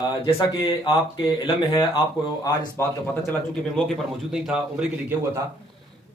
जैसा कि आपके इल्म में है, आपको आज इस बात का पता चला, चूंकि मैं मौके पर मौजूद नहीं था, उम्रे के लिए गया हुआ था।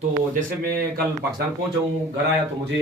तो जैसे मैं कल पाकिस्तान पहुंचा हूँ, घर आया तो मुझे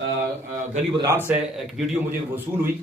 गली बदराल से एक वीडियो मुझे वसूल हुई।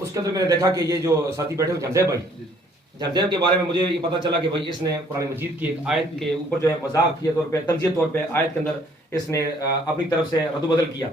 उसके अंदर मैंने देखा कि ये जो साथी बैठे हुए झंझैब भाई, झंझैब के बारे में मुझे ये पता चला कि भाई इसने कुरान मजीद की एक आयत के ऊपर जो है मजाक किया तौर पर, तंजीह तौर पर आयत के अंदर इसने अपनी तरफ से रद्द-बदल किया।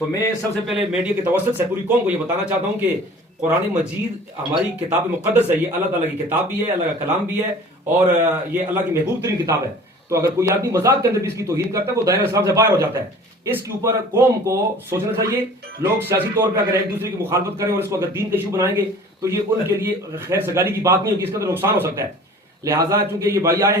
तो मैं सबसे पहले मीडिया के तवसत से पूरी कौम को ये बताना चाहता हूँ कि कुरान मजीद हमारी किताब मुक़द्दस है। ये अल्लाह ताला की किताब भी है, अल्लाह का कलाम भी है और ये अल्लाह की महबूब तरीन किताब है। तो अगर कोई आदमी मजाक के अंदर भी इसकी तौहीन करता है, वो दायरा इस्लाम से बाहर हो जाता है। इसके ऊपर कौम को सोचना चाहिए। लोग सियासी तौर पर अगर एक दूसरे की मुखालफत करें और इसको अगर दीन का इशू बनाएंगे तो ये उनके लिए खैर सगाली की बात नहीं होगी, इसके अंदर नुकसान हो सकता है। लिहाजा चूंकि ये भाई आए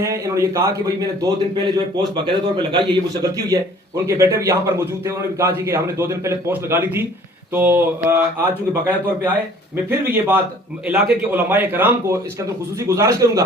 हैं, इन्होंने ये कहा कि भाई मैंने 2 दिन पहले जो है पोस्ट बाकायदा तौर पर लगाई है, ये मुझसे गलती हुई है। उनके बेटे भी यहाँ पर मौजूद थे, उन्होंने भी कहा जी कि हमने 2 दिन पहले पोस्ट लगा ली थी। तो आज चूंकि बाकायदा तौर पे आए, मैं फिर भी ये बात इलाके के उलमाए कराम को इसके अंदर खुसूसी गुजारिश करूंगा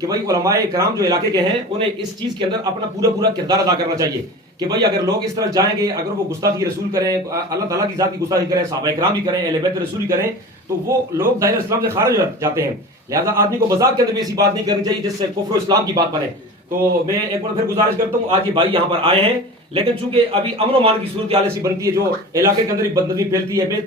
कि भाई उलमाए कराम जो इलाके के हैं, उन्हें इस चीज के अंदर अपना पूरा किरदार अदा करना चाहिए कि भाई अगर लोग इस तरफ जाएंगे, अगर वो गुस्ताखी रसूल करें, अल्लाह ताला की जात की गुस्ताखी करें, सहाबा इकराम भी करें, अहले बैत रसूल भी करें, तो वो लोग दायरा इस्लाम से खारिज हो जाते हैं। लिहाजा आदमी को मजाक के अंदर भी ऐसी बात नहीं करनी चाहिए जिससे कुफ्र इस्लाम की बात बने। तो मैं एक बार फिर गुजारिश करता हूँ, आज ये भाई यहाँ पर आए हैं, लेकिन चूंकि अभी अमन और मान की सूरत हाल ऐसी बनती है जो इलाके के अंदर ही बदनज़मी फैलती है, मैं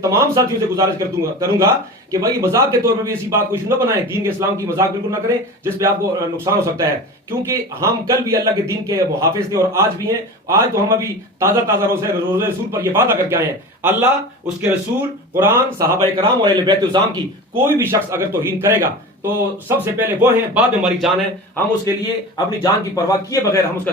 तमाम साथियों से गुजारिश करूंगा कि भाई मजाक के तौर पर भी ऐसी बात कुछ न बनाए, दीन के इस्लाम की मजाक बिल्कुल ना करें जिसपे आपको नुकसान हो सकता है। क्योंकि हम कल भी अल्लाह के दीन के मुहाफिज थे और आज भी हैं। आज तो हम अभी ताजा रोज़े रसूल पर यह वादा करके आए हैं, अल्लाह, उसके रसूल, कुरान, सहाबा इकराम और अहले बैत उज़्ज़ाम की कोई भी शख्स अगर तौहीन करेगा तो सबसे पहले वो है, बाद में हमारी जान है। हम उसके लिए अपनी जान की परवाह किए बगैर हम उसका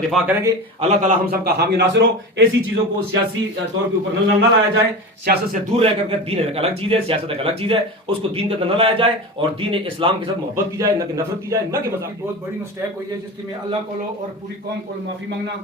दिफा करेंगे। अल्लाह ताला हम सबका हामी नासिर हो। ऐसी चीजों को सियासी तौर के ऊपर न लाया जाए। सियासत से दूर रह करके, दीन एक अलग चीज है, सियासत एक अलग चीज है, उसको दीन के अंदर न लाया जाए और दीन इस्लाम के साथ मोहब्बत की जाए, न कि नफरत की जाए, न कि मजाक। बहुत बड़ी मिस्टेक हुई है जिसकी मैं अल्लाह को और पूरी कौम को माफी मांगना।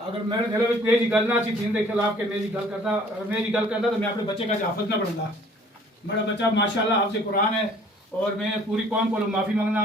अगर मेरे दिल में मेरी गल ना सी दीन के खिलाफ के मेरी गल करता तो मैं अपने बच्चे का हाफिज ना बनता। मेरा बच्चा माशाल्लाह हाफिज कुरान है और मैं पूरी कौम को माफी मांगना,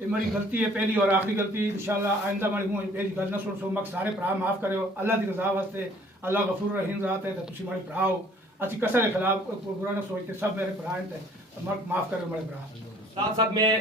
ये मेरी गलती है, पहली और आखिरी गलती। इंशाल्लाह आइंदा मेरी गल न सुन मक सारे भरा माफ करे अल्लाह की रजा वास्ते। अल्लाह गफूर रहीम जात है तो तुम मेरे भरा हो, अच्छी कसर के खिलाफ बुरा न सोचते, सब मेरे भरा हैं, माफ करे मेरे भरा। साथ साथ मैं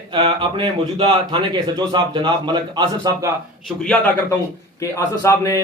अपने मौजूदा थाने के SHO साहब जनाब मलक आसिफ साहब का शुक्रिया अदा करता हूँ कि आसिफ साहब ने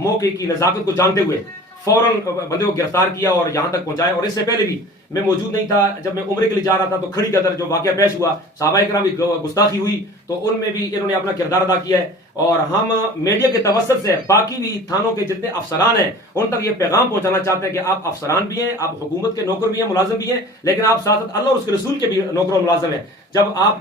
मौके की नजाकत को जानते हुए फौरन बंदे को गिरफ्तार किया और यहाँ तक पहुंचाया। और इससे पहले भी मैं मौजूद नहीं था, जब मैं उम्रे के लिए जा रहा था तो खड़ी के अंदर जो वाकया पेश हुआ, सहाबा इकराम की गुस्ताखी हुई, तो उनमें भी इन्होंने अपना किरदार अदा किया है। और हम मीडिया के तवसत से बाकी भी थानों के जितने अफसरान हैं उन तक ये पैगाम पहुंचाना चाहते हैं कि आप अफसरान भी हैं, आप हुकूमत के नौकर भी हैं, मुलाजिम भी हैं, लेकिन आप साथ साथ अल्लाह और उसके रसूल के भी नौकर और मुलाजिम हैं। जब आप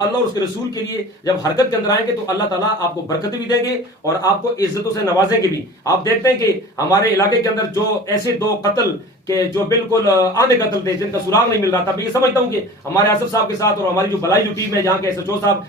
अल्लाह और उसके रसूल के लिए जब हरकत के अंदर आएंगे तो अल्लाह ताला आपको बरकत भी देंगे और आपको इज्जतों से नवाजेंगे भी। आप देखते हैं कि हमारे इलाके के अंदर जो ऐसे 2 कत्ल के जो बिल्कुल आधे कत्ल थे, जिनका सुराग नहीं मिल रहा था, मैं ये समझता हूं कि हमारे आसिफ साहब के साथ और हमारी जो भलाई जो टीम है, यहाँ के SHO साहब,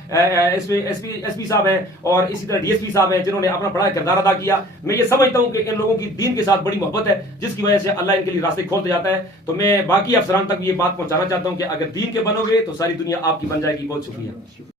SP साहब हैं और इसी तरह DSP साहब हैं, जिन्होंने अपना बड़ा किरदार अदा किया। मैं ये समझता हूं कि इन लोगों की दीन के साथ बड़ी मोहब्बत है, जिसकी वजह से अल्लाह इनके लिए रास्ते खोलते जाता है। तो मैं बाकी अफसरान तक भी ये बात पहुंचाना चाहता हूं कि अगर दीन के बनोगे तो सारी दुनिया आपकी बन जाएगी। बहुत शुक्रिया।